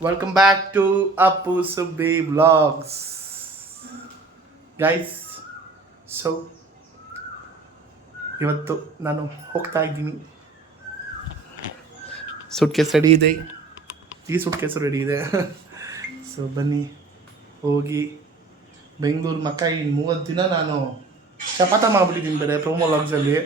Welcome back to Appu Subbi Vlogs. Guys, so ಇವತ್ತು ನಾನು ಹೋಗ್ತಾ ಇದ್ದೀನಿ. ಸೂಟ್ಕೇಸ್ ರೆಡಿ ಇದೆ, ಈ ಸೂಟ್ಕೇಸು ರೆಡಿ ಇದೆ. ಸೊ ಬನ್ನಿ ಹೋಗಿ ಬೆಂಗಳೂರು ಮಕ್ಕ ಇನ್ನು 30 ದಿನ ನಾನು ಶಪಥ ಮಾಡಿಬಿಟ್ಟಿದ್ದೀನಿ ಬೇರೆ ಪ್ರೊಮೋ ಲಾಗ್ಸಲ್ಲಿ.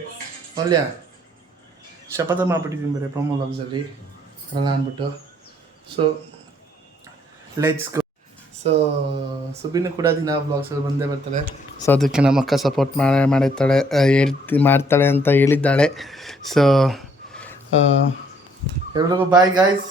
ಅಲ್ಯ ಶಪಥ ಮಾಡಿಬಿಟ್ಟಿದ್ದೀನಿ ಬೇರೆ ಪ್ರೊಮೋ ಲಾಗ್ಸಲ್ಲಿ ಬರಲ್ಲ ಅಂದ್ಬಿಟ್ಟು. So let's go. ಸೊ ಸುಬಿನೂ ಕೂಡ ದಿನ ಬ್ಲಾಗ್ಸಲ್ಲಿ ಬಂದೇ ಬರ್ತಾಳೆ. ಸೊ ಅದಕ್ಕೆ ನಮ್ಮ ಅಕ್ಕ ಸಪೋರ್ಟ್ ಮಾಡ್ತಾಳೆ ಅಂತ ಹೇಳಿದ್ದಾಳೆ. ಸೊ ಎಲ್ರಿಗೂ ಬಾಯ್ ಗಾಯ್ಸ್.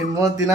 ಇನ್ನು 30 ದಿನ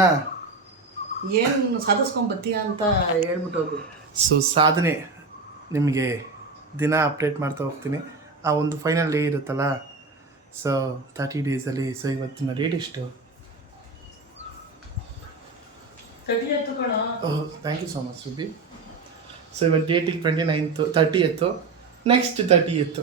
ಏನು ಸಾಧಿಸ್ಕೊಂಬತ್ತೀಯ ಅಂತ ಹೇಳ್ಬಿಟ್ಟು ಹೋಗು. ಸೊ ಸಾಧನೆ ನಿಮಗೆ ದಿನ ಅಪ್ಡೇಟ್ ಮಾಡ್ತಾ ಹೋಗ್ತೀನಿ. ಆ ಒಂದು ಫೈನಲ್ ಡೇ ಇರುತ್ತಲ್ಲ, ಸೊ 30 ಡೇಸಲ್ಲಿ. ಸೊ ಇವತ್ತಿನ ಡೇಟ್ ಎಷ್ಟು? Thank you so much Subbi. So ಇವತ್ತು ಡೇಟಿಗೆ 29th, 30th, next 30th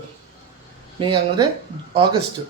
May, ಹಂಗಂದರೆ August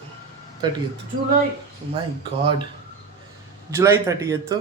30th. July, my God, July 30th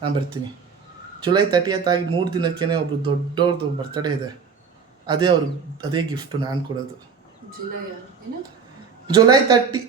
ನಾನು ಬರ್ತೀನಿ. ಜುಲೈ 30th ಆಗಿ 3 ದಿನಕ್ಕೇ ಒಬ್ರು ದೊಡ್ಡವ್ರದ್ದು ಬರ್ತಡೇ ಇದೆ. ಅದೇ ಗಿಫ್ಟು ನಾನು ಕೊಡೋದು. ಜುಲೈ 30.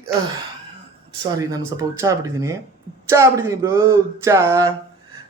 ಸಾರಿ, ನಾನು ಸ್ವಲ್ಪ ಹುಚ್ಚ ಆಗ್ಬಿಟ್ಟಿದ್ದೀನಿ ಬ್ರೋ, ಹುಚ್ಚ.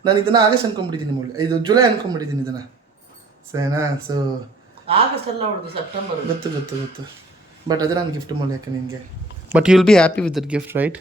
ನಾನು ಇದನ್ನು ಆಗಸ್ಟ್ ಅನ್ಕೊಂಡ್ಬಿಟ್ಟಿದ್ದೀನಿ, ಇದು ಜುಲೈ ಅನ್ಕೊಂಡ್ಬಿಟ್ಟಿದ್ದೀನಿ ಇದನ್ನು. ಸರಿನಾ? ಸೊ ಆಗಸ್ಟ್ ಅಲ್ಲ ಹುಡುಗ, ಸೆಪ್ಟೆಂಬರ್. ಗೊತ್ತು. ಬಟ್ ಅದೇ ನಾನು ಗಿಫ್ಟ್ ಮೂಲಕ ನಿನಗೆ. But you will be happy with that gift, right?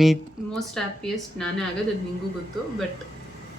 Me most happiest ನಾನೇ ಆಗೋದು, ಅದು ನಿಂಗೂ ಗೊತ್ತು. ಬಟ್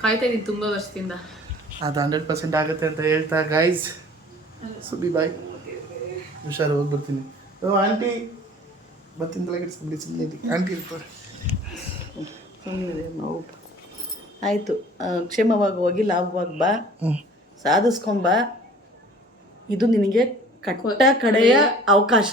ಕಾಯ್ತಾ ಇದ್ದೀನಿ ತುಂಬ ವರ್ಷದಿಂದ. ಅದು 100% ಆಗುತ್ತೆ ಅಂತ ಹೇಳ್ತಾ ಗೈಸ್. ಸುಬ್ಬಿ ಬಾಯ್, ಹುಷಾರು, ಹೋಗಿ ಬರ್ತೀನಿ. ಆಂಟಿ ಬರ್ತೀನಿ, ಸುಮ್ಮನೆ ಆಂಟಿ ಇರ್ತಾರೆ. ಸುಮ್ಮನೆ ನಾವು ಆಯಿತು. ಕ್ಷೇಮವಾಗಿ ಹೋಗಿ ಲಾಭವಾಗಿ ಬಾ, ಸಾಧಿಸ್ಕೊಂಬ. ಇದು ನಿನಗೆ ಕಡೆಯ ಅವಕಾಶ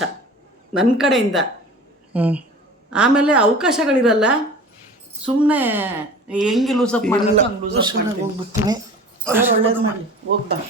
ನನ್ನ ಕಡೆಯಿಂದ. ಆಮೇಲೆ ಅವಕಾಶಗಳಿರಲ್ಲ, ಸುಮ್ಮನೆ ಹೆಂಗೆ ಲೂಸಪ್ ಮಾಡಲ್ಲ, ಹೋಗ್ಬಿಡ್ತೀನಿ. ಒಳ್ಳೇದು ಮಾಡಿ ಹೋಗ್ಬಾ.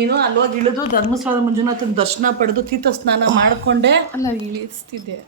ನೀನು ಅಲ್ಲೋಗಿ ಇಳಿದು ಧರ್ಮಸ್ಥಳದ ಮಂಜುನಾಥನ ದರ್ಶನ ಪಡೆದು ತೀರ್ಥ ಸ್ನಾನ ಮಾಡಿಕೊಂಡೆ ಅಲ್ಲ ಇಳಿಸ್ತಿದ್ದೆ.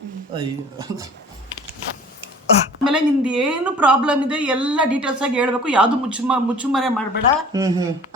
ಆಮೇಲೆ ನಿಂದು ಏನು ಪ್ರಾಬ್ಲಮ್ ಇದೆ ಎಲ್ಲ ಡೀಟೇಲ್ಸ್ ಆಗಿ ಹೇಳ್ಬೇಕು. ಯಾವುದು ಮುಚ್ಚುಮರೆ ಮಾಡಬೇಡ.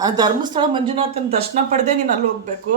ಆ ಧರ್ಮಸ್ಥಳ ಮಂಜುನಾಥನ ದರ್ಶನ ಪಡೆದೇ ನೀನು ಅಲ್ಲಿ ಹೋಗ್ಬೇಕು.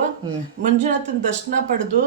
ಮಂಜುನಾಥನ ದರ್ಶನ ಪಡೆದು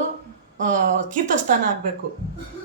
ತೀರ್ಥಸ್ಥಾನ ಆಗಬೇಕು.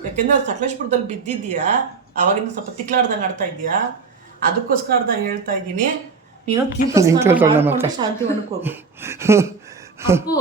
ಯಾಕೆಂದ್ರೆ ಸಕಲೇಶ್ಪುರದಲ್ಲಿ ಬಿದ್ದಿದ್ಯಾ, ಅವಾಗಿಂದ ಸ್ವಲ್ಪ ತಿಕ್ಲಾಡ್ದಂಗೆ ಆಡ್ತಾ ಇದೆಯಾ, ಅದಕ್ಕೋಸ್ಕರ ಹೇಳ್ತಾ ಇದ್ದೀನಿ. ನೀನು ತೀರ್ಥಸ್ಥಾನ ಮಾಡ್ಕೊಂಡು ಶಾಂತಿವನಕ್ಕೆ ಹೋಗು. ಅಪ್ಪು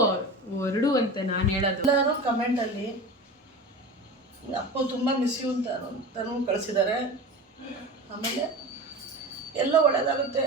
ಹೊರಡು ಅಂತ ನಾನು ಹೇಳೋದು. ಎಲ್ಲರೂ ಕಮೆಂಟಲ್ಲಿ ಅಪ್ಪು ತುಂಬ ಮಿಸ್ ಯು ಅಂತನೂ ಕಳಿಸಿದ್ದಾರೆ. ಆಮೇಲೆ ಎಲ್ಲ ಒಳ್ಳೇದಾಗುತ್ತೆ,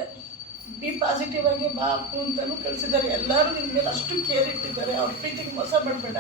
ಬಿ ಪಾಸಿಟಿವ್ ಆಗಿ ಬಾ ಅಪ್ಪು ಅಂತಲೂ ಕಳಿಸಿದ್ದಾರೆ. ಎಲ್ಲರೂ ನಿನ್ನ ಮೇಲೆ ಅಷ್ಟು ಕೇರ್ ಇಟ್ಟಿದ್ದಾರೆ. ಅವ್ರ ಪ್ರೀತಿಗೆ ಮೋಸ ಮಾಡಬೇಡ,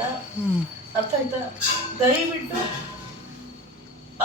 ಅರ್ಥ ಆಯ್ತಾ? ದಯವಿಟ್ಟು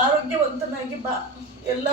ಆರೋಗ್ಯವಂತನಾಗಿ ಬಾ. ಎಲ್ಲ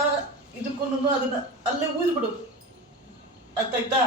ಇದಕ್ಕೂ ಅದನ್ನು ಅಲ್ಲೇ ಊದ್ಬಿಡು, ಅರ್ಥ ಆಯ್ತಾ?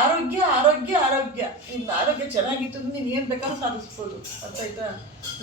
ಆರೋಗ್ಯ ಆರೋಗ್ಯ ಆರೋಗ್ಯ. ನಿನ್ನ ಆರೋಗ್ಯ ಚೆನ್ನಾಗಿತ್ತು ಅಂದ್ರೆ ನೀನು ಏನು ಬೇಕಾದ್ರೂ ಸಾಧಿಸ್ಬೋದು, ಅರ್ಥ ಆಯ್ತಾ?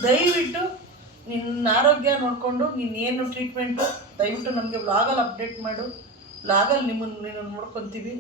ದಯವಿಟ್ಟು ನಿನ್ನ ಆರೋಗ್ಯ ನೋಡಿಕೊಂಡು ನೀನೇನು ಟ್ರೀಟ್ಮೆಂಟು ದಯವಿಟ್ಟು ನಮಗೆ ವ್ಲಾಗಲ್ಲಿ ಅಪ್ಡೇಟ್ ಮಾಡು. ವ್ಲಾಗಲ್ಲಿ ನಿನ್ನನ್ನು ನೋಡ್ಕೊತೀವಿ.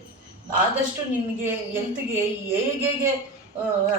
ಆದಷ್ಟು ನಿನಗೆ ಹೆಲ್ತ್ಗೆ ಹೇಗೆ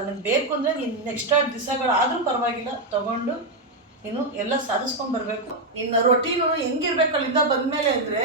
ನನಗೆ ಬೇಕು ಅಂದರೆ ನೀನು ನೆಕ್ಸ್ಟ್ ದಿವಸಗಳಾದರೂ ಪರವಾಗಿಲ್ಲ ತಗೊಂಡು ನೀನು ಎಲ್ಲ ಸಾಧಿಸ್ಕೊಂಡು ಬರಬೇಕು. ನಿನ್ನ ರೊಟೀನು ಹೆಂಗಿರ್ಬೇಕು ಅಲ್ಲಿಂದ ಬಂದಮೇಲೆ ಅಂದರೆ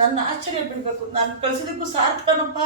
ನನ್ನ ಆಶ್ಚರ್ಯ ಬಿಡಬೇಕು. ನಾನು ಕಳಿಸಿದಕ್ಕೂ ಸಾರ್ಥಕನಪ್ಪ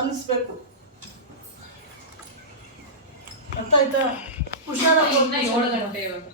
ಅನ್ನಿಸ್ಬೇಕು, ಅರ್ಥ ಆಯ್ತಾ? ಹುಷಾರಾಗಿ 7 ಗಂಟೆ ಇವಾಗ.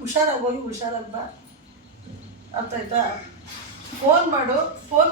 ಹುಷಾರಾಗಿ ಹೋಗಿ ಹುಷಾರಾಗಿ ಬಾ, ಅರ್ಥ ಆಯ್ತಾ? ಫೋನ್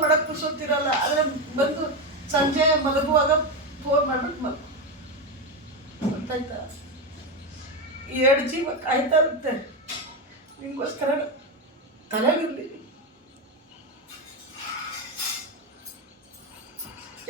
ಮಾಡೋಕ್ಕೆ ಕುಸೋತಿರಲ್ಲ, ಆದರೆ ಬಂದು ಸಂಜೆ ಮಲಗುವಾಗ ಫೋನ್ ಮಾಡ್ಬಿಟ್ಟು ಮಲಗು, ಅರ್ಥ ಆಯ್ತಾ? 2 ಜೀವ ಕಾಯ್ತಾ ಇರುತ್ತೆ ನಿಮಗೋಸ್ಕರ. ತಲೆಗಿರಲಿ,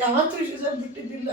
ಯಾವತ್ತೂ ವಿಷಯ ಬಿಟ್ಟಿದ್ದಿಲ್ಲ.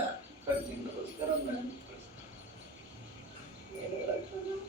ನಿಮಗೋಸ್ಕರ ನಾನು ಏನು ಹೇಳೋಕ್ಕಾಗಲ್ಲ.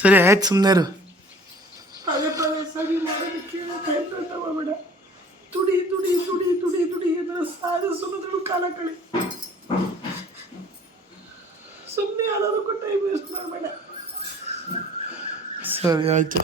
ಸರಿ ಆಯ್ತು, ಸುಮ್ಮನೆ ಇರು. ಪದೇ ಸರಿ ಮಾಡೋದಕ್ಕೆ ಪ್ರಯತ್ನ ತಗೋಬೇಡ. ತುಡಿ ಸಾಧಿಸೋದ್ರಲ್ಲೂ ಕಾಲ ಕಳಿ. ಸುಮ್ಮನೆ ಯಾವುದಕ್ಕೂ ಟೈಮ್ ವೇಸ್ಟ್ ಮಾಡಬೇಡ. ಸರಿ ಆಯಿತು.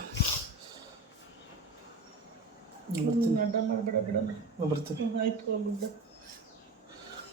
ಅಡ್ಡ ಮಾಡಬೇಡ ಬಿಡಮ್ಮ. ಬರ್ತೀನಿ. ಆಯ್ತು ಹೋಗ್ಬಿಡ್ಡ.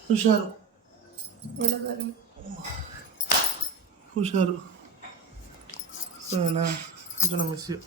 ಹುಷಾರು ಒಳ್ಳೆದಾಗಲಿ. ಹುಷಾರು. ಸರಿನಾ? ಜನ ಮಿಸ್ ಯು.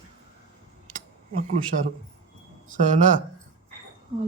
ಮಕ್ಕಳು ಹುಷಾರು. ಸರಿನಾ? ಹ್ಞೂ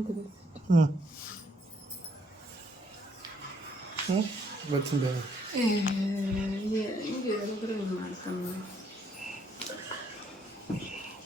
ಬರ್ತೀನಿ ಬೇಗ.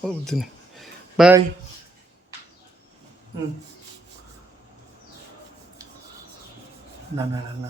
ಹೋಗ್ಬಿಡ್ತೀನಿ. ಬಾಯ್. ನಾನು ಹೇಳಲ್ಲ.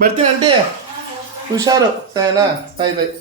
ಬರ್ತೀನಿ ಆಂಟಿ. ಹುಷಾರು. ಸರಿನಾ? ಬಾಯ್ ಬಾಯ್.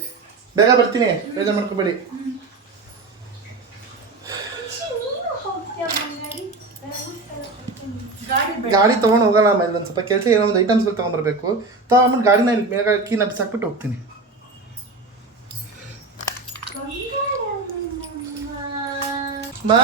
ಬೇಗ ಬರ್ತೀನಿ, ಬೇಜಾರು ಮಾಡ್ಕೋಬೇಡಿ. ಗಾಡಿ ತೊಗೊಂಡು ಹೋಗೋಣ. ಆಮೇಲೆ ಒಂದು ಸ್ವಲ್ಪ ಕೆಲಸ ಏನೋ ಒಂದು ಐಟಮ್ಸ್ಗಳು ತೊಗೊಂಬರ್ಬೇಕು. ತೊಗೊಂಬಿಟ್ಟು ಗಾಡಿನ ಇಲ್ಲಿ ಬೇಗ ಕೀನ ಬಿಸಾಕ್ಬಿಟ್ಟು ಹೋಗ್ತೀನಿ. ಮಾ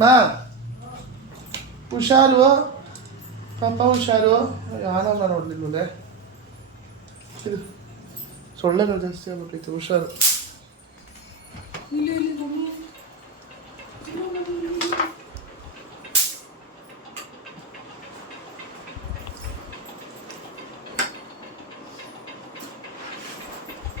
ಮಾ ಹುಷಾರು. ಪಾಪ ಹುಷಾರು. ಯಾನಲ್ಲ ನೋಡ್ಲಿಲ್ವೇ? ಇದು ಸೊಳ್ಳೆಗಳು ಜಾಸ್ತಿ ಆಗ್ಬಿಟ್ಟೈತೆ. ಹುಷಾರು.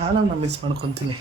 ನಾನು ಮಿಸ್ ಮಾಡ್ಕೊತೀನಿ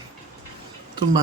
ತುಂಬಾ.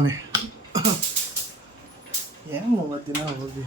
ಏನು 30 ದಿನ ಹೋಗಿ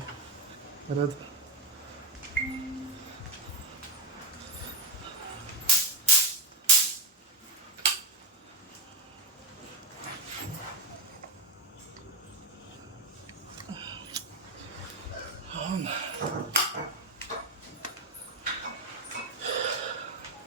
ಬರೋದು.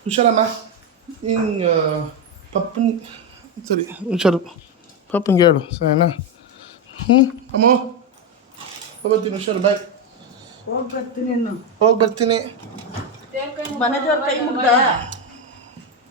ಹುಷಾರಮ್ಮ. ಹಿಂಗೆ ಪಪ್ಪನ ಸರಿ ಹುಷಾರು. ಪಪ್ಪಂಗೆ ಹೇಳು ಸರಿನಾ? ಅಮ್ಮ ಹೋಗ್ಬರ್ತೀನಿ. ಹುಷಾರು. ಬಾಯ್. ಹೋಗಿ ಬರ್ತೀನಿ. ಇನ್ನು ಹೋಗಿ ಬರ್ತೀನಿ. ಮನೆ ದೇವ್ರ ಕೈ ಮುಗ್ದ.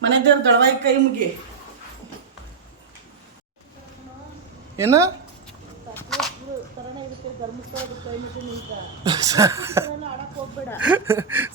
ಮನೆ ದೇವ್ರ ದಳವಾಯಿ ಕೈ ಮುಗಿ. ಏನ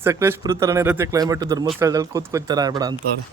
ಸಕಲೇಶ್ಪುರ ಥರನೇ ಇರುತ್ತೆ ಕ್ಲೈಮೇಟು. ಧರ್ಮಸ್ಥಳದಲ್ಲಿ ಕೂತ್ಕೊಳ್ತಾರೆ ಆಡ್ಬೇಡ ಅಂತವ್ರೆ.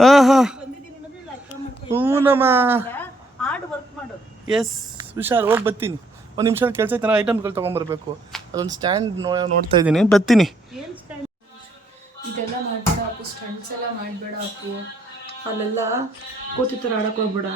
ಹಾಂ ಹಾಂ ಹ್ಞೂನಮ್ಮ. ಎಸ್ ಹುಷಾರು. ಹೋಗಿ ಬರ್ತೀನಿ. ಒಂದು ನಿಮಿಷ ಕೆಲಸ ಐತೆ. ನಾನು ಐಟಮ್ಗಳು ತೊಗೊಂಬರ್ಬೇಕು. ಅದೊಂದು ಸ್ಟ್ಯಾಂಡ್ ನೋಡ್ತಾ ಇದ್ದೀನಿ. ಬರ್ತೀನಿ. ಇದೆಲ್ಲ ಮಾಡಬೇಡ ಅಪ್ಪು, ಸ್ಟಂಟ್ಸ್ ಎಲ್ಲ ಮಾಡಬೇಡ ಅಪ್ಪು. ಅಲ್ಲೆಲ್ಲ ಕೂತಿರ್ತಾರೆ, ಆಡಕ್ಕೆ ಹೋಗ್ಬೇಡ.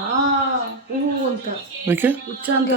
ಹೂ ಅಂತ ಓಕೆ ಹುಚ್ಚ ಅಂತ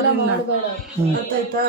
ಅರ್ಥ ಆಯ್ತಾ?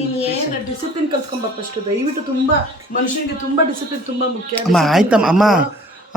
ನೀನು ಏನು ಡಿಸಿಪ್ಲಿನ್ ಕಲ್ತ್ಕೊಂಬ ಫಸ್ಟ್. ದಯವಿಟ್ಟು ತುಂಬ ಮನುಷ್ಯನಿಗೆ ತುಂಬ ಡಿಸಿಪ್ಲಿನ್ ತುಂಬ ಮುಖ್ಯ. ಅಮ್ಮ ಆಯ್ತಮ್ಮ. ಅಮ್ಮ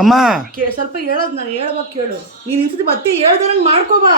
ಅಮ್ಮ ಸ್ವಲ್ಪ ಹೇಳೋದು ನಾನು ಹೇಳುವಾಗ ಕೇಳು. ನೀನು ಇನ್ಸತಿ ಮತ್ತೆ ಹೇಳ್ದಂಗೆ ಮಾಡ್ಕೋಬಾ.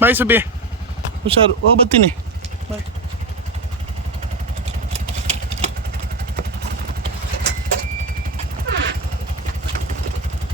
ಬಾಯ್ ಸುಬ್ಬಿ. ಹುಷಾರು. ಹೋಗಿ ಬರ್ತೀನಿ. ಬಾಯ್.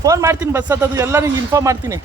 ಫೋನ್ ಮಾಡ್ತೀನಿ ಬಸ್ ಹತ್ತದು ಎಲ್ಲ ನಿಂಗೆ ಇನ್ಫಾರ್ಮ್ ಮಾಡ್ತೀನಿ.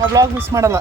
ಆ ಬ್ಲಾಗ್ ಮಿಸ್ ಮಾಡಲ್ಲ.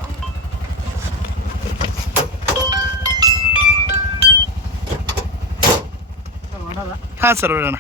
ಹಾಂ ಸರ್ ಹೊರಡೋಣ.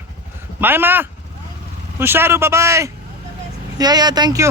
ಬಾಯ್ ಮಾ. ಹುಷಾರು. Bye. Yeah thank you.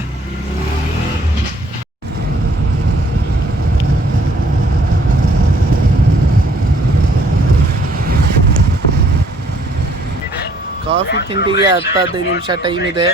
Coffee ತಿಂಡಿಗೆ 10-15 ನಿಮಿಷ ಟೈಮ್ ಇದೆ.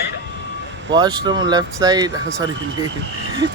Washroom left side. ಸಾರಿ,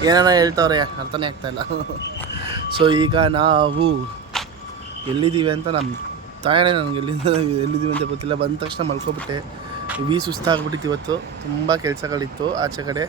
ಏನಾನ ಹೇಳ್ತವ್ರೆ ಅರ್ಥನೇ ಆಗ್ತಾಯಿಲ್ಲ. ಸೊ ಈಗ ನಾವು ಎಲ್ಲಿದ್ದೀವಿ ಅಂತ ನಮ್ಮ ತಾಯನೇ ನನಗೆ ಎಲ್ಲಿದ್ದೀವಿ ಅಂತ ಗೊತ್ತಿಲ್ಲ. ಬಂದ ತಕ್ಷಣ ಮಲ್ಕೊಬಿಟ್ಟೆ. ಸುಸ್ತಾಗ್ಬಿಟ್ಟಿತ್ತು ಇವತ್ತು. ತುಂಬ ಕೆಲಸಗಳಿತ್ತು ಆಚೆ ಕಡೆ.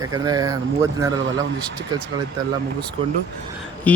ಯಾಕಂದರೆ 30 ದಿನ ಇರಲ್ವಲ್ಲ, ಒಂದಿಷ್ಟು ಕೆಲಸಗಳಿತ್ತೆಲ್ಲ ಮುಗಿಸ್ಕೊಂಡು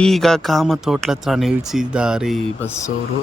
ಈಗ ಕಾಮತ್ ಹೋಟ್ಲ ಹತ್ರ ನಿಲ್ಲಿಸಿದ್ದಾರೆ ಈ ಬಸ್ಸವರು.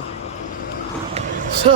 ಸೊ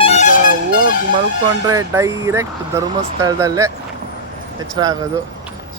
ಈಗ ಹೋಗಿ ಮಲ್ಕೊಂಡ್ರೆ ಡೈರೆಕ್ಟ್ ಧರ್ಮಸ್ಥಳದಲ್ಲೇ ಎಚ್ಚರ ಆಗೋದು.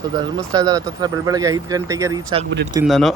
ಸೊ ಧರ್ಮಸ್ಥಳದಲ್ಲಿ ಹತ್ತತ್ರ ಬೆಳಗ್ಗೆ 5 ಗಂಟೆಗೆ ರೀಚ್ ಆಗಿಬಿಟ್ಟಿರ್ತೀನಿ ನಾನು.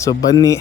ಸೊ ಬನ್ನಿ,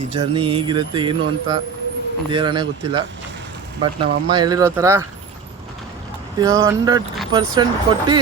ಈ ಜರ್ನಿ ಹೇಗಿರುತ್ತೆ ಏನು ಅಂತ ದೇವರೇ ಗೊತ್ತಿಲ್ಲ. ಬಟ್ ನಮ್ಮ ಅಮ್ಮ ಹೇಳಿರೋ ಥರ 100% ಕೊಟ್ಟು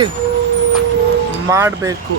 ಮಾಡಬೇಕು.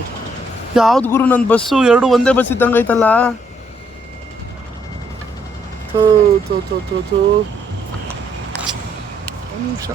ಯಾವ್ದು ಗುರು ನನ್ನ ಬಸ್ಸು 2 ಒಂದೇ ಬಸ್ ಇದ್ದಂಗೆ ಐತಲ್ಲ. ಒಂದು ನಿಮಿಷ.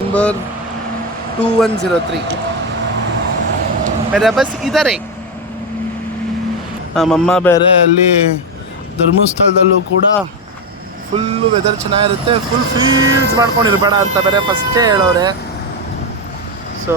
ನಂಬರ್ 2103 मेरा बस इधर है. ನಮ್ಮಮ್ಮ ಬೇರೆ ಅಲ್ಲಿ ಧರ್ಮಸ್ಥಳದಲ್ಲೂ ಕೂಡ ಫುಲ್ಲು ವೆದರ್ ಚೆನ್ನಾಗಿರುತ್ತೆ, ಫುಲ್ ಫೀಲ್ಸ್ ಮಾಡ್ಕೊಂಡಿರ್ಬೇಡ ಅಂತ ಬೇರೆ ಫಸ್ಟೇ ಹೇಳೋರೆ. ಸೊ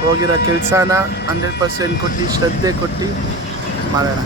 ಹೋಗಿರೋ ಕೆಲಸನ 100% ಕೊಟ್ಟು ಶ್ರದ್ಧೆ ಕೊಟ್ಟು ಮಾಡೋಣ.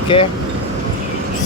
Okay,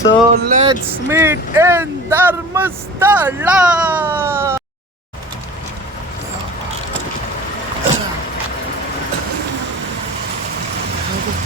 so let's meet in Dharmasthala.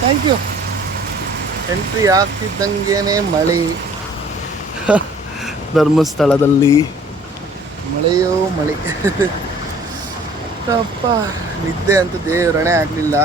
Thank you. Entry ಆಗ್ತಿದ್ದಂಗೆನೆ ಮಳೆ. ಧರ್ಮಸ್ಥಳದಲ್ಲಿ ಮಳೆಯೋ ಮಳೆ. ಅಪ್ಪ ನಿದ್ದೆ ಅಂತೂ ದೇವರಣೆ ಆಗಲಿಲ್ಲ.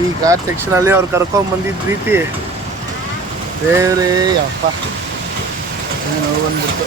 ಈ ಘಾಟ್ ಸೆಕ್ಷನಲ್ಲಿ ಅವ್ರು ಕರ್ಕೊಂಬಂದಿದ್ದ ರೀತಿ ದೇವರೇ ಅಪ್ಪ ಏನೋ ಬಂದ್ಬಿಟ್ಟು.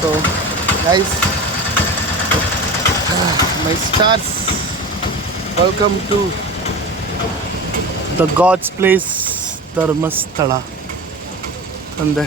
So guys, my stars, welcome to the God's place Dharmasthala ಅಂದೆ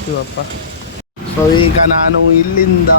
ಶಿವಪ್ಪ. ಸೊ ಈಗ ನಾನು ಇಲ್ಲಿಂದ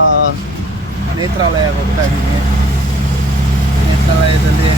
ನೇತ್ರಾಲಯಕ್ಕೆ ಹೋಗ್ತಾ ಇದ್ದೀನಿ. ನೇತ್ರಾಲಯದಲ್ಲಿ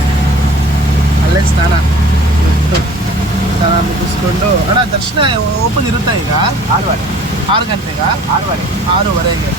ಅಲ್ಲೇ ಸ್ನಾನ ಮುಗಿಸ್ಕೊಂಡು ಅಣ್ಣ ದರ್ಶನ ಓಪನ್ ಇರುತ್ತಾ ಈಗ? 6 ಗಂಟೆಗ 6:30ಗೆ.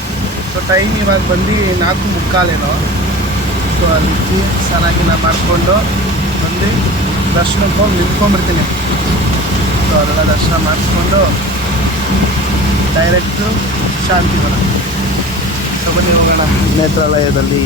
ಸೊ ಟೈಮ್ ಇವಾಗ ಬಂದು 4:45 ಸೊ ಅಲ್ಲಿ ಸ್ನಾನ ಮಾಡಿಕೊಂಡು ಬಂದು ದರ್ಶನಕ್ಕೆ ಹೋಗಿ ನಿಂತ್ಕೊಂಡ್ಬಿಡ್ತೀನಿ. ಸೊ ಅದೆಲ್ಲ ದರ್ಶನ ಮಾಡಿಸ್ಕೊಂಡು ಡೈರೆಕ್ಟು ಶಾಂತಿವನ. ಸೊ ಬನ್ನಿ ಹೋಗೋಣ ನೇತ್ರಾಲಯದಲ್ಲಿ.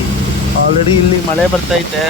ಆಲ್ರೆಡಿ ಇಲ್ಲಿ ಮಳೆ ಬರ್ತೈತೆ.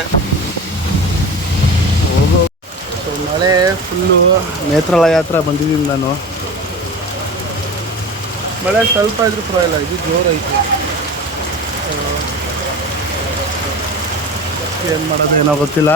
ಹೋಗೋ ಸೊ ಮಳೆ ಫುಲ್ಲು ನೇತ್ರಾಲಯ ಹತ್ರ ಬಂದಿದ್ದೀನಿ ನಾನು. ಮಳೆ ಸ್ವಲ್ಪ ಇದ್ರೂ ಪರವಾಗಿಲ್ಲ, ಇದು ಜೋರೈತೆ. ಏನು ಮಾಡೋದು ಏನೋ ಗೊತ್ತಿಲ್ಲ,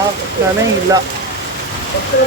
ಆಗ್ತಾನೇ ಇಲ್ಲ.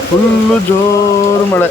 ಫುಲ್ಲು ಜೋರು ಮಳೆ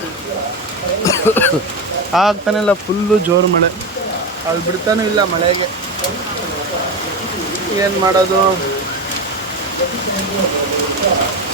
ಆಗ್ತಾನೆ ಇಲ್ಲ, ಫುಲ್ಲು ಜೋರು ಮಳೆ. ಅಲ್ಲಿ ಬಿಡ್ತಾನೂ ಇಲ್ಲ ಮಳೆಗೆ. ಏನು ಮಾಡೋದು?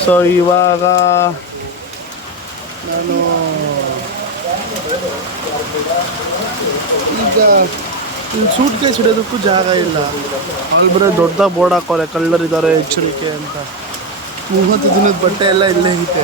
ಸೊ ಇವಾಗ ನಾನು ಈಗ ಸೂಟ್ ಕೇಸ್ ಇಡೋದಕ್ಕೂ ಜಾಗ ಇಲ್ಲ. ಅಲ್ಲಿ ಬರೋ ದೊಡ್ಡ ಬೋರ್ಡ್ ಹಾಕೋರೆ, ಕಳ್ಳರಿದ್ದಾರೆ ಎಚ್ಚರಿಕೆ ಅಂತ. 30 ದಿನದ ಬಟ್ಟೆ ಎಲ್ಲ ಇಲ್ಲೇ ಐತೆ.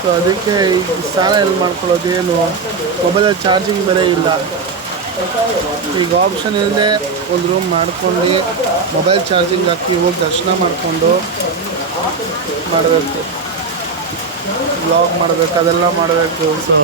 ಸೊ ಅದಕ್ಕೆ ಈಗ ಸ್ನಾನ ಎಲ್ಲಿ ಮಾಡ್ಕೊಳ್ಳೋದೇನು, ಮೊಬೈಲಲ್ಲಿ ಚಾರ್ಜಿಂಗ್ ಬೇರೆ ಇಲ್ಲ. ಈಗ ಆಪ್ಷನ್ ಇಲ್ಲದೆ ಒಂದು ರೂಮ್ ಮಾಡ್ಕೊಂಡು ಮೊಬೈಲ್ ಚಾರ್ಜಿಂಗ್ ಹಾಕಿ ಹೋಗಿ ದರ್ಶನ ಮಾಡಿಕೊಂಡು ಮಾಡಬೇಕು, ವ್ಲಾಗ್ ಮಾಡಬೇಕು, ಅದೆಲ್ಲ ಮಾಡಬೇಕು. ಸೊ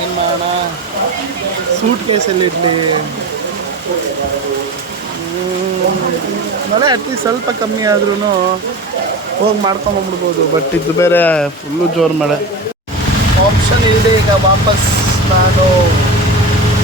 ಏನು ಮಾಡೋಣ ಸೂಟ್ ಕೇಸಲ್ಲಿ ಇಡಲಿ. ಮಳೆ ಅಟ್ಲೀಸ್ಟ್ ಸ್ವಲ್ಪ ಕಮ್ಮಿ ಆದ್ರೂ ಹೋಗಿ ಮಾಡ್ಕೊಂಬಂದ್ಬಿಡ್ಬೋದು. ಬಟ್ ಇದು ಬೇರೆ ಫುಲ್ಲು ಜೋರು ಮಳೆ. ಆಪ್ಷನ್ ಇದೆ. ಈಗ ವಾಪಸ್ ನಾನು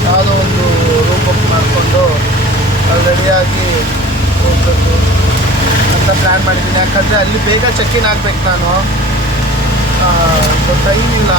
ಯಾವುದೋ ಒಂದು ರೂಮ್ ಬುಕ್ ಮಾಡಿಕೊಂಡು ಅಲ್ಲಿ ರೆಡಿಯಾಗಿ ಹೋಗ್ಬೇಕು ಅಂತ ಪ್ಲ್ಯಾನ್ ಮಾಡಿದ್ದೀನಿ. ಯಾಕಂದರೆ ಅಲ್ಲಿ ಬೇಗ ಚೆಕ್-ಇನ್ ಆಗಬೇಕು ನಾನು. ಸೊ ಟೈಮ್ ಇಲ್ಲ.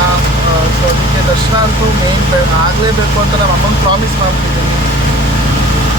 ಸೊ ಅದಕ್ಕೆ ದರ್ಶನ ಅಂತೂ ಮೇನ್ ಆಗಲೇಬೇಕು ಅಂತ ನಮ್ಮ ಅಮ್ಮನ ಪ್ರಾಮಿಸ್ ಮಾಡ್ತಿದ್ದೀನಿ.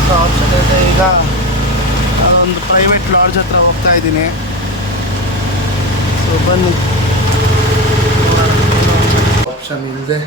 ಸೊ ಆಪ್ಷನ್ ಇದೆ. ಈಗ ಒಂದು ಪ್ರೈವೇಟ್ ಲಾಡ್ಜ್ ಹತ್ರ ಹೋಗ್ತಾ ಇದ್ದೀನಿ. ಸೊ ಬನ್ನಿ. ಆಪ್ಷನ್ ಇಲ್ಲದೆ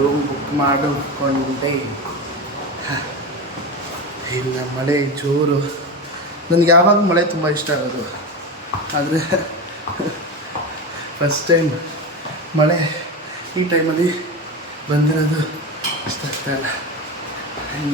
ರೂಮ್ ಬುಕ್ ಮಾಡಿಕೊಂಡೆ. ಇಲ್ಲ ಮಳೆ ಜೋರು. ನನಗೆ ಯಾವಾಗ ಮಳೆ ತುಂಬ ಇಷ್ಟ ಆಗೋದು, ಆದರೆ ಫಸ್ಟ್ ಟೈಮ್ ಮಳೆ ಈ ಟೈಮಲ್ಲಿ ಬಂದಿರೋದು ಇಷ್ಟ ಆಗ್ತಾ ಇಲ್ಲ.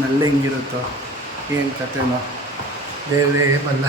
ನಲ್ಲೇ ಹಿಂಗಿರುತ್ತೋ ಏನು ಕತೆನೋ ದೇವರೇ ಬಲ್ಲ.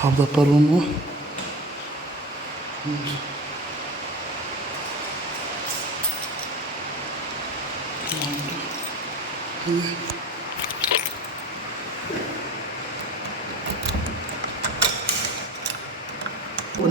ಹಬ್ಬಪ್ಪ ರೂಮು.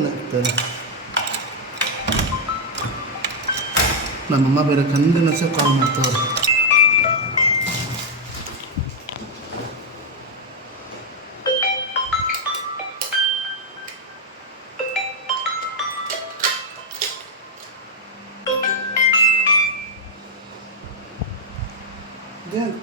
ಆಗ್ತದೆ. ನಮ್ಮಮ್ಮ ಬೇರೆ ಕಂದಿನಸೆ ಕಾಲ್ ಮಾಡ್ತಾವ್ರೆ.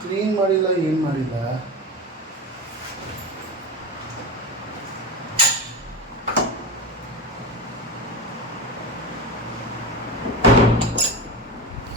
ಕ್ಲೀನ್ ಮಾಡಿಲ್ಲ, ಏನು ಮಾಡಿಲ್ಲ.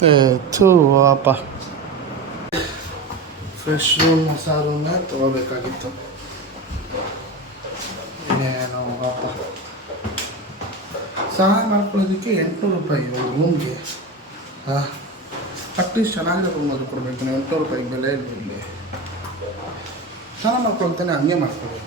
ಥೂ ಅಪ್ಪ, ಫ್ರೆಶ್ ಮಸಾಲನ್ನ ತೊಗೋಬೇಕಾಗಿತ್ತು. ಏನೇನೋ ಅಪ್ಪ, ಸ್ನಾನ ಮಾಡ್ಕೊಳ್ಳೋದಕ್ಕೆ 800 ರೂಪಾಯಿ ಒಂದು ರೂಮ್ಗೆ. ಹಾಂ, ಅಟ್ಲೀಸ್ಟ್ ಚೆನ್ನಾಗಿರೋ ರೂಮಲ್ಲಿ ಕೊಡಬೇಕು. 800 ರೂಪಾಯಿ ಬೆಲೆ ಇಲ್ಲಿ. ಸ್ನಾನ ಮಾಡ್ಕೊಳ್ತಾನೆ ಹಂಗೆ ಮಾಡ್ಕೊಳ್ಳಿ.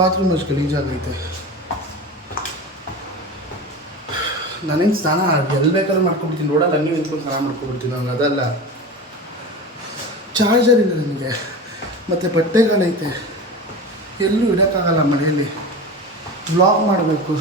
ಬಾತ್ರೂಮ್ ಅಷ್ಟು ಗಲೀಜಾಗೈತೆ. ನಾನೇನು ಸ್ನಾನ ಎಲ್ಲಿ ಬೇಕಾದ್ರೂ ಮಾಡ್ಕೊಬಿಡ್ತೀನಿ, ರೋಡಲ್ಲಿ ಹಂಗೆ ನಿಂತ್ಕೊಂಡು ಸ್ನಾನ ಮಾಡ್ಕೊಬಿಡ್ತೀನಿ. ನಂಗೆ ಅದಲ್ಲ, ಚಾರ್ಜರ್ ಇಲ್ಲ ನನಗೆ, ಮತ್ತು ಬಟ್ಟೆಗಳೈತೆ, ಎಲ್ಲೂ ಇಡೋಕ್ಕಾಗಲ್ಲ ಮನೆಯಲ್ಲಿ. ವ್ಲಾಗ್ ಮಾಡಬೇಕು.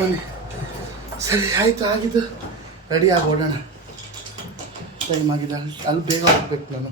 ಮನೆ ಸರಿ ಆಯಿತು, ಆಗಿದ್ದು ರೆಡಿ ಆಗೋಣ. ಟೈಮ್ ಆಗಿದೆ, ಅಲ್ಲಿ ಬೇಗ ಹೋಗ್ಬೇಕು ನಾನು.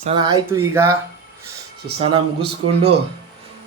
ಸ್ನಾನ ಆಯಿತು ಈಗ. ಸೊ ಸ್ನಾನ ಮುಗಿಸ್ಕೊಂಡು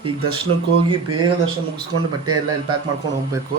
ಈಗ ದರ್ಶನಕ್ಕೆ ಹೋಗಿ ಬೇಗ ದರ್ಶನ ಮುಗಿಸ್ಕೊಂಡು ಬಟ್ಟೆ ಎಲ್ಲ ಇಲ್ಲಿ ಪ್ಯಾಕ್ ಮಾಡ್ಕೊಂಡು ಹೋಗಬೇಕು.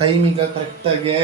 ಟೈಮ್ ಈಗ ಕರೆಕ್ಟಾಗಿ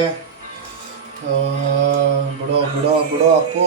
ಬಿಡೋ ಅಪ್ಪು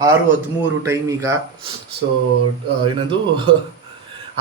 6:13 ಟೈಮ್ ಈಗ. ಸೊ ಏನದು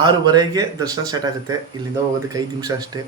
6:15ಗೆ ದರ್ಶನ ಸ್ಟಾರ್ಟ್ ಆಗುತ್ತೆ. ಇಲ್ಲಿಂದ ಹೋಗೋದಕ್ಕೆ 5 ನಿಮಿಷ ಅಷ್ಟೇ.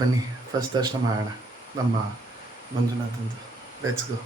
ಬನ್ನಿ ಫಸ್ಟ್ ದರ್ಶನ ಮಾಡೋಣ ನಮ್ಮ ಮಂಜುನಾಥಂದು. Let's go.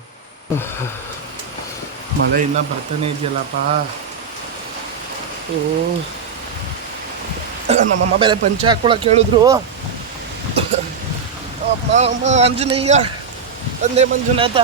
ಮಳೆ ಇನ್ನೂ ಬರ್ತಾನೆ ಇದೆಯಲ್ಲಪ್ಪ. ಓ, ನಮ್ಮಮ್ಮ ಬೇರೆ ಪಂಚೆ ಹಾಕ್ಕೊಳಕ್ಕೆ ಹೇಳಿದ್ರು. ಅಮ್ಮ ಆಂಜನೇಯ ತಂದೆ ಮಂಜುನಾಥ.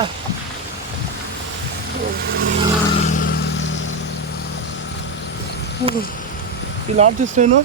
ಇಲ್ಲಿ ಆರ್ಟಿಸ್ಟ್ ಏನು?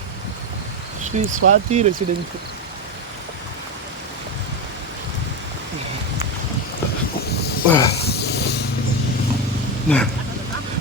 ಶ್ರೀ ಸ್ವಾತಿ ರೆಸಿಡೆನ್ಸಿ.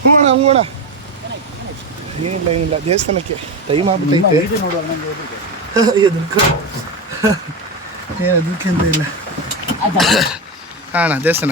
ಹೋಗೋಣ. ಏನಿಲ್ಲ ದೇವಸ್ಥಾನಕ್ಕೆ ಟೈಮ್ ಆಗ್ಬಿಟ್ಟೈತೆ. ಏನು ಅದಕ್ಕೆ ಅಂತ ಇಲ್ಲ ಅಣ್ಣ. ದೇವಸ್ಥಾನ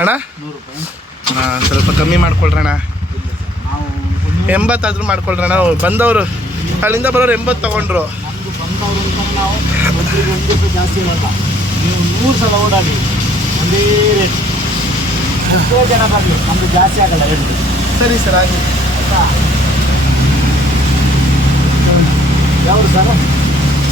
ಅಣ್ಣ, ಹಾಂ ಸ್ವಲ್ಪ ಕಮ್ಮಿ ಮಾಡ್ಕೊಳ್ರಣ್ಣ. 80 ಆದರೂ ಮಾಡ್ಕೊಳ್ರಣ್ಣ. ಬಂದವರು ಅಲ್ಲಿಂದ ಬರೋರು 80 ತೊಗೊಂಡ್ರು. ಜಾಸ್ತಿ ಇರಲ್ಲ, ನೀವು 100 ಸಲ ಓಡಾಡಿ ಒಂದೇ ರೇಟ್. ಎಷ್ಟೋ ಜನ ಬರಲಿ, ನಮ್ದು ಜಾಸ್ತಿ ಆಗಲ್ಲ ರೇಟ್. ಸರಿ ಸರ್, ಆಗಿ ಯಾವರು ಸರ್?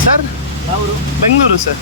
ಸರ್ ಯಾವರು? ಬೆಂಗಳೂರು ಸರ್.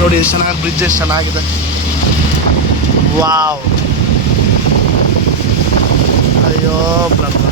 ನೋಡಿ ಎಷ್ಟು ಚೆನ್ನಾಗಿ ಬ್ರಿಡ್ಜ್, ಎಷ್ಟು ಚೆನ್ನಾಗಿದೆ. ವಾವ್, ಅಯ್ಯೋ ಪ್ರಭಾ,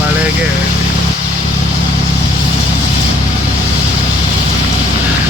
ಮಳೆಗೆ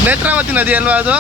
ನೇತ್ರಾವತಿ ನದಿ ಅಲ್ವಾ ಅದು?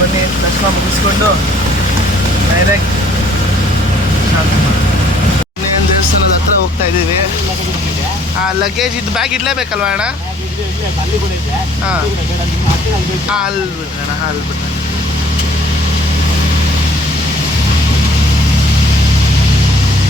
ಬನ್ನಿ ದರ್ಶನ ಮುಗಿಸ್ಕೊಂಡು ಡೈರೆಕ್ಟ್ ಇನ್ನೇನು ದೇವಸ್ಥಾನದ ಹತ್ರ ಹೋಗ್ತಾ ಇದ್ದೀವಿ. ಆ ಲಗೇಜ್ ಇದು ಬ್ಯಾಗ್ ಇಡಲೇಬೇಕಲ್ವ ಅಣ್ಣ? ಹಾಂ, ಅಲ್ಲಿ ಬಿಡೋಣ, ಅಲ್ಲಿ ಬಿಡೋಣ.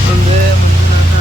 ಮುಂದೆ ಮಂಜುನಾಥ.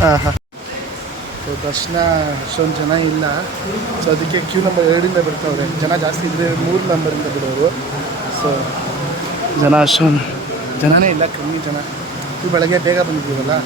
ಹಾಂ ಹಾಂ. ಸೊ ದರ್ಶನ ಅಷ್ಟೊಂದು ಜನ ಇಲ್ಲ. ಸೊ ಅದಕ್ಕೆ ಕ್ಯೂ ನಂಬರ್ 2 ಬರ್ತಾವ್ರೆ. ಜನ ಜಾಸ್ತಿ ಇದ್ದರೆ 3 ನಂಬರಿಂದ ಬಿಡೋರು. ಸೊ ಜನ ಅಷ್ಟೊಂದು ಜನನೇ ಇಲ್ಲ, ಕಮ್ಮಿ ಜನ. ಈ ಬೆಳಗ್ಗೆ ಬೇಗ ಬಂದಿದ್ದೀವಲ್ಲ,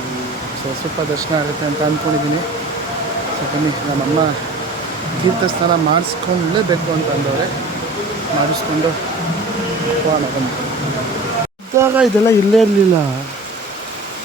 ಸೊ ಸ್ವಲ್ಪ ದರ್ಶನ ಆಗುತ್ತೆ ಅಂತ ಅಂದ್ಕೊಂಡಿದ್ದೀನಿ. ಸೊ ಬನ್ನಿ, ನಮ್ಮಮ್ಮ ತೀರ್ಥ ಸ್ನಾನ ಮಾಡಿಸ್ಕೊಂಡ್ಲೇಬೇಕು ಅಂತ ಅಂದವ್ರೆ. ಮಾಡಿಸ್ಕೊಂಡು ಹೋಗೋಣ ಬನ್ನಿ. ಇದ್ದಾಗ ಇದೆಲ್ಲ ಇಲ್ಲೇ ಇರಲಿಲ್ಲ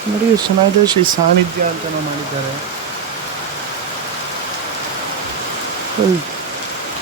ನೋಡಿ. ಎಷ್ಟು ಚೆನ್ನಾಗಿದೆ. ಶ್ರೀ ಸಾನ್ನಿಧ್ಯ ಅಂತಲೂ ಮಾಡಿದ್ದಾರೆ.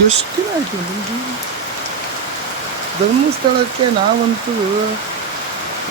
ಎಷ್ಟು ದಿನ ಆಯಿತು ಧರ್ಮಸ್ಥಳಕ್ಕೆ. ನಾವಂತೂ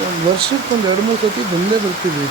ಒಂದು ವರ್ಷಕ್ಕೆ 2-3 ಸತಿ ಬಂದೇ ಬರ್ತೀವಿ.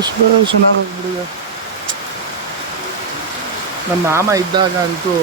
ಎಷ್ಟು ಚೆನ್ನಾಗಾಗ್ಬಿಟ್ಟಿದೆ. ನಮ್ಮ ಮಾಮ ಇದ್ದಾಗ ಅಂತೂ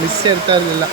ಮಿಸ್ ಇರ್ತಾ ಇರಲಿಲ್ಲ.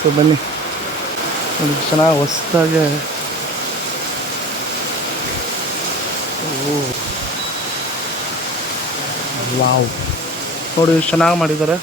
ಸೊ ಬನ್ನಿ, ಒಂದು ಚೆನ್ನಾಗಿ ಹೊಸ್ದಾಗೆ. ಓ ವಾವ್, ನೋಡಿ ಎಷ್ಟು ಚೆನ್ನಾಗಿ ಮಾಡಿದ್ದಾರೆ.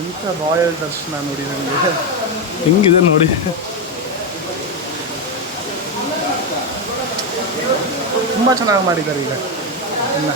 ಎಂಥ ರಾಯಲ್ ದರ್ಶನ ನೋಡಿ. ನನಗೆ ಹೆಂಗಿದೆ ನೋಡಿ. ತುಂಬ ಚೆನ್ನಾಗಿ ಮಾಡಿದ್ದಾರೆ. ಈಗ ಇಲ್ಲ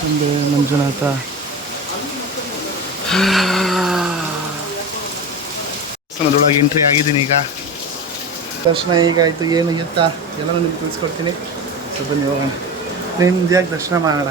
ಮುಂದೆ ಮಂಜುನಾಥ. ದೇವಸ್ಥಾನದೊಳಗೆ ಎಂಟ್ರಿ ಆಗಿದ್ದೀನಿ ಈಗ. ದರ್ಶನ ಹೇಗಾಯಿತು ಏನು ಎತ್ತ ಎಲ್ಲನೂ ನಿಮ್ಗೆ ತಿಳಿಸ್ಕೊಡ್ತೀನಿ. ಸೊ ಬನ್ನಿ ಹೋಗೋಣ, ನಿಮ್ದಿಯಾಗಿ ದರ್ಶನ ಮಾಡೋಣ.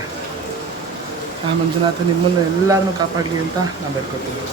ಆ ಮಂಜುನಾಥ ನಿಮ್ಮನ್ನು ಎಲ್ಲರನ್ನೂ ಕಾಪಾಡಲಿ ಅಂತ ನಾನು ಬೇಡ್ಕೊತೀನಿ.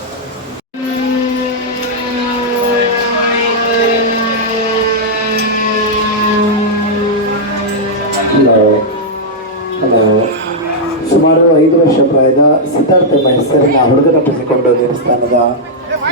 ಸುಮಾರು 5 ವರ್ಷ ಪ್ರಾಯದ ಸಿದ್ಧಾರ್ಥ ಎಂಬ ಹೆಸರಿನ ಹುಡುಗ ತಪ್ಪಿಸಿಕೊಂಡು ದೇವಸ್ಥಾನದ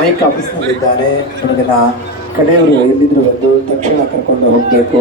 ಮೈಕ್ ಆಫೀಸ್ನಲ್ಲಿದ್ದಾನೆ. ಹುಡುಗನ ಕಡೆಯವರು ಎಲ್ಲಿದ್ರು ಬಂದು ತಕ್ಷಣ ಕರ್ಕೊಂಡು ಹೋಗಬೇಕು.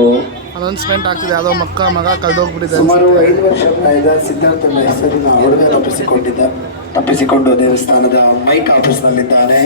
ಅನೌನ್ಸ್ಮೆಂಟ್ ಆಗ್ತಿದೆ, ಯಾವುದೋ ಮಗ ಕಳೆದೋಗ್ಬಿಟ್ಟಿದೆ. ಸುಮಾರು 5 ವರ್ಷ ಪ್ರಾಯದ ಸಿದ್ಧಾರ್ಥ ಎಂಬ ಹೆಸರಿನ ಹುಡುಗ ತಪ್ಪಿಸಿಕೊಂಡು ದೇವಸ್ಥಾನದ ಮೈಕ್ ಆಫೀಸ್ನಲ್ಲಿದ್ದಾನೆ.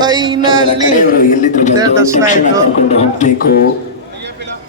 ಕಡೆಯವರು ಎಲ್ಲಿದ್ರು ಬಂದು ತಕ್ಷಣ ಕರ್ಕೊಂಡು ಹೋಗಬೇಕು.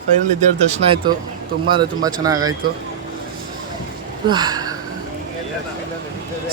ಫೈನಲಿ ದೇವ್ರ ದರ್ಶನ ಆಯಿತು. ತುಂಬ ಅಂದರೆ ತುಂಬ ಚೆನ್ನಾಗಾಯಿತು.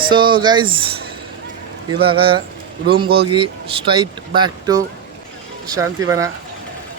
ಸೊ ಗೈಸ್, ಇವಾಗ ರೂಮ್ಗೆ ಹೋಗಿ straight back to Shantivana.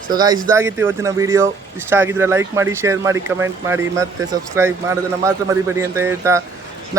So guys, ಇದಾಗಿತ್ತು ಇವತ್ತಿನ ವೀಡಿಯೋ. ಇಷ್ಟ ಆಗಿದ್ರೆ ಲೈಕ್ ಮಾಡಿ, ಶೇರ್ ಮಾಡಿ, ಕಮೆಂಟ್ ಮಾಡಿ, ಮತ್ತು ಸಬ್ಸ್ಕ್ರೈಬ್ ಮಾಡೋದನ್ನು ಮಾತ್ರ ಮರಿಬೇಡಿ ಅಂತ ಹೇಳ್ತಾ,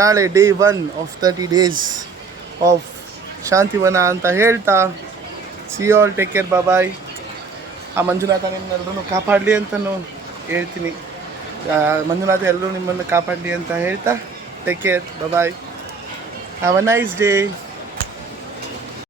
ನಾಳೆ day 1 of 30 days of Shantivana ಅಂತ ಹೇಳ್ತಾ, see you all, take care, bye. ಆ ಮಂಜುನಾಥ ನಿಮ್ಮೆಲ್ಲರೂ ಕಾಪಾಡಲಿ ಅಂತಲೂ ಹೇಳ್ತೀನಿ. ಮಂಜುನಾಥ ಎಲ್ಲರೂ ನಿಮ್ಮನ್ನು ಕಾಪಾಡಲಿ ಅಂತ ಹೇಳ್ತಾ, take care, bye. Have a nice day.